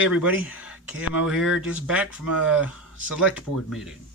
Hey everybody, KMO here, just back from a select board meeting.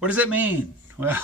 What does that mean? Well,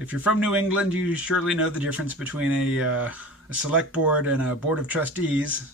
if you're from New England, you surely know the difference between a select board and a board of trustees.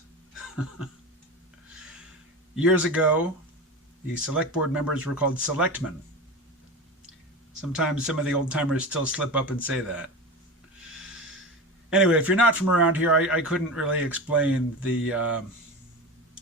Years ago, the select board members were called selectmen. Sometimes some of the old timers still slip up and say that. Anyway, if you're not from around here, I couldn't really explain the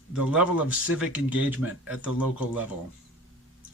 level of civic engagement at the local level.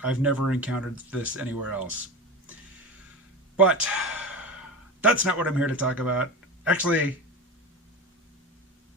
I've never encountered this anywhere else. But that's not what I'm here to talk about. Actually,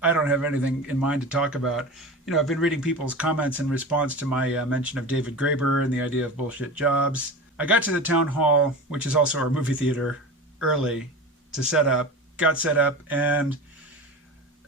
I don't have anything in mind to talk about. I've been reading people's comments in response to my mention of David Graeber and the idea of bullshit jobs. I got to the town hall, which is also our movie theater, early to got set up, and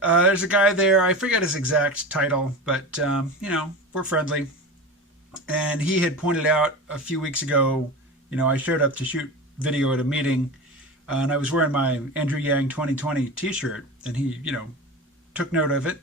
there's a guy there. I forget his exact title, but, we're friendly. And he had pointed out a few weeks ago, I showed up to shoot video at a meeting, and I was wearing my Andrew Yang 2020 t-shirt, and he, took note of it.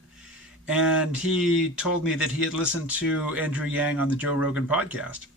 And he told me that he had listened to Andrew Yang on the Joe Rogan podcast,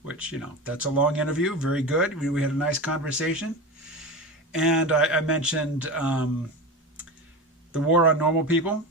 which, that's a long interview, very good. We had a nice conversation. And I mentioned The War on Normal People,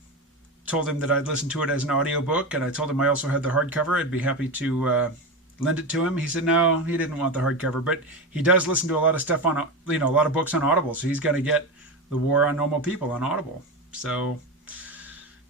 told him that I'd listened to it as an audiobook, and I told him I also had the hardcover. I'd be happy to lend it to him. He said no, he didn't want the hardcover, but he does listen to a lot of stuff on, a lot of books on Audible, so he's going to get The War on Normal People on Audible. So,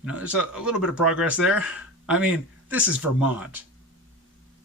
there's a little bit of progress there. I mean, this is Vermont.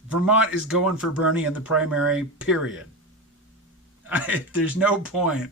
Vermont is going for Bernie in the primary, period. There's no point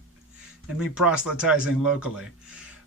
in me proselytizing locally.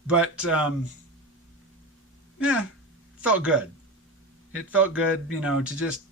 But, it felt good. It felt good, to just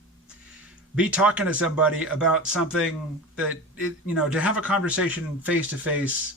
be talking to somebody about something that, to have a conversation face to face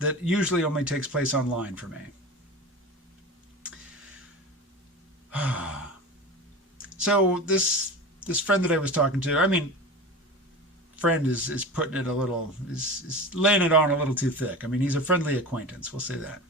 that usually only takes place online for me. So this friend that I was talking to, friend is putting it a little, is laying it on a little too thick. He's a friendly acquaintance, we'll say that.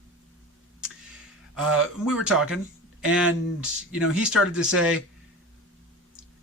We were talking, and, he started to say,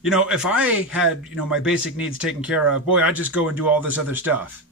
if I had, my basic needs taken care of, boy, I'd just go and do all this other stuff.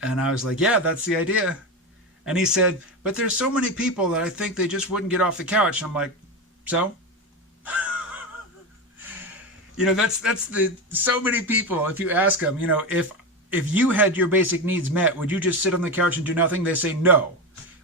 And I was like, yeah, that's the idea. And he said, but there's so many people that I think they just wouldn't get off the couch. And I'm like, so? That's so many people, if you ask them, if you had your basic needs met, would you just sit on the couch and do nothing? They say no.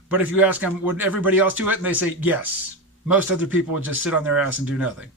But if you ask them, would everybody else do it? And they say yes. Most other people would just sit on their ass and do nothing.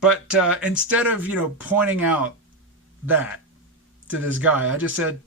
But instead of, pointing out that to this guy, I just said,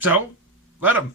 so, let him.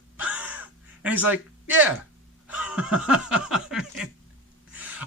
And he's like, yeah.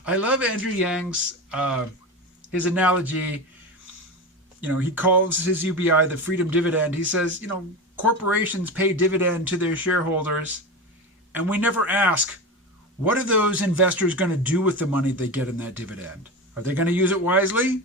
I love Andrew Yang's his analogy. He calls his UBI the freedom dividend. He says, corporations pay dividend to their shareholders, and we never ask, what are those investors going to do with the money they get in that dividend? Are they going to use it wisely?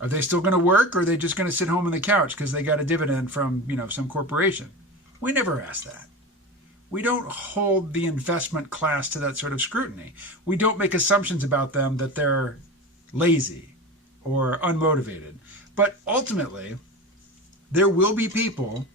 Are they still going to work, or are they just going to sit home on the couch because they got a dividend from, some corporation? We never ask that. We don't hold the investment class to that sort of scrutiny. We don't make assumptions about them that they're lazy or unmotivated. But ultimately, there will be people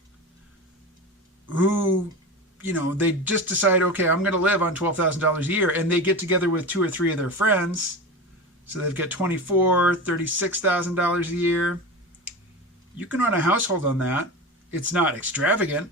who, they just decide, okay, I'm going to live on $12,000 a year, and they get together with 2 or 3 of their friends, so they've got $24,000, $36,000 a year. You can run a household on that. It's not extravagant,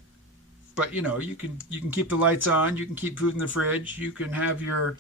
but you can keep the lights on, you can keep food in the fridge, you can have your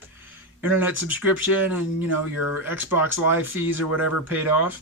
internet subscription and your Xbox Live fees or whatever paid off,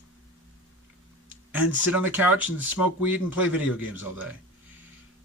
and sit on the couch and smoke weed and play video games all day.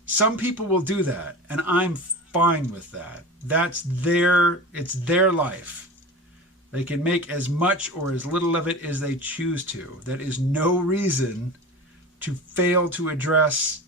Some people will do that, and I'm fine with that. It's their life. They can make as much or as little of it as they choose to. That is no reason to fail to address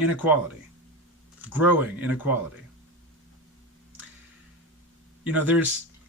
inequality, growing inequality.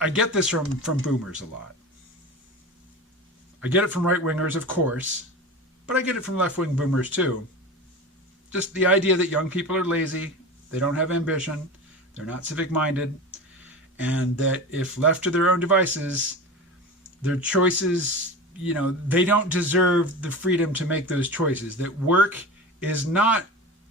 I get this from boomers a lot. I get it from right-wingers, of course, but I get it from left-wing boomers too. Just the idea that young people are lazy, they don't have ambition, they're not civic-minded, and that if left to their own devices, their choices, they don't deserve the freedom to make those choices. That work is not,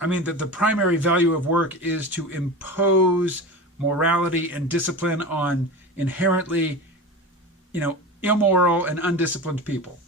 that the primary value of work is to impose morality and discipline on inherently, immoral and undisciplined people.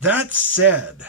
That said,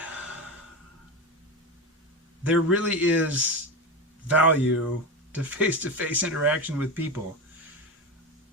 there really is value to face-to-face interaction with people.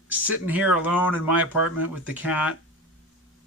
Sitting here alone in my apartment with the cat,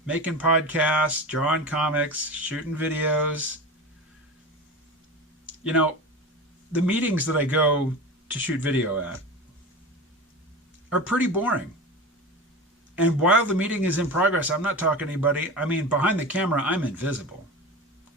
making podcasts, drawing comics, shooting videos. The meetings that I go to shoot video at are pretty boring. And while the meeting is in progress, I'm not talking to anybody. Behind the camera, I'm invisible.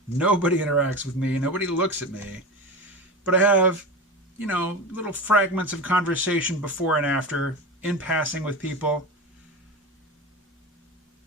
Nobody interacts with me. Nobody looks at me. But I have, little fragments of conversation before and after, in passing with people.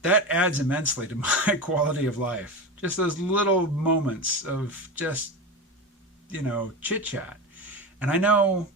That adds immensely to my quality of life. Just those little moments of just, chit-chat. And I know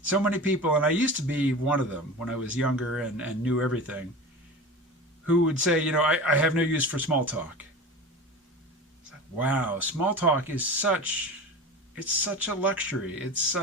so many people, and I used to be one of them when I was younger and knew everything, who would say, I have no use for small talk. It's like, wow, small talk is such a luxury. It's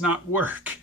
not work.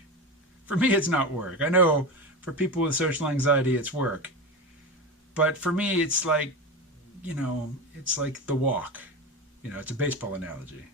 For me, it's not work. I know for people with social anxiety, it's work. But for me, it's like, it's like the walk. It's a baseball analogy.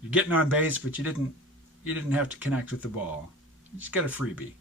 You're getting on base, but you didn't have to connect with the ball. You just got a freebie.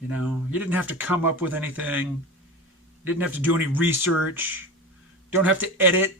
You didn't have to come up with anything. You didn't have to do any research. Don't have to edit.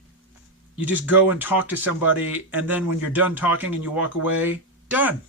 You just go and talk to somebody, and then when you're done talking and you walk away, done.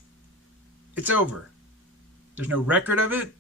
It's over. There's no record of it.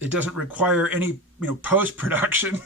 It doesn't require any, post-production.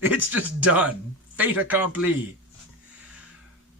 It's just done. Fait accompli.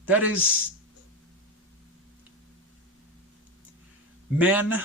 That is... Men,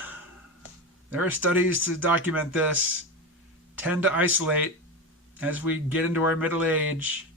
there are studies to document this, tend to isolate as we get into our middle age.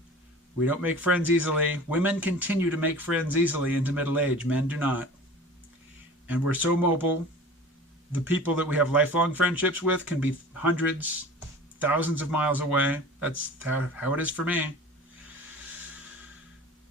We don't make friends easily. Women continue to make friends easily into middle age. Men do not. And we're so mobile. The people that we have lifelong friendships with can be hundreds, thousands of miles away. That's how it is for me.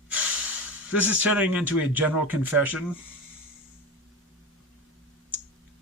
This is turning into a general confession.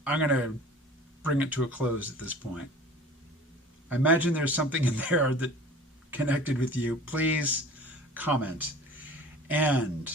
I'm going to bring it to a close at this point. I imagine there's something in there that connected with you. Please comment. And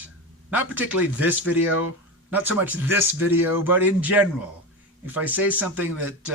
not particularly this video, not so much this video, but in general, if I say something that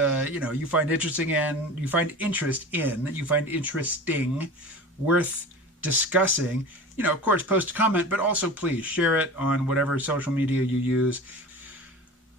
you find interesting in, you find interesting, worth discussing, of course, post a comment, but also please share it on whatever social media you use.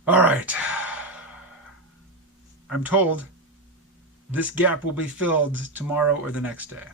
All right. I'm told this gap will be filled tomorrow or the next day.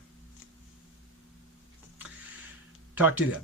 Talk to you then.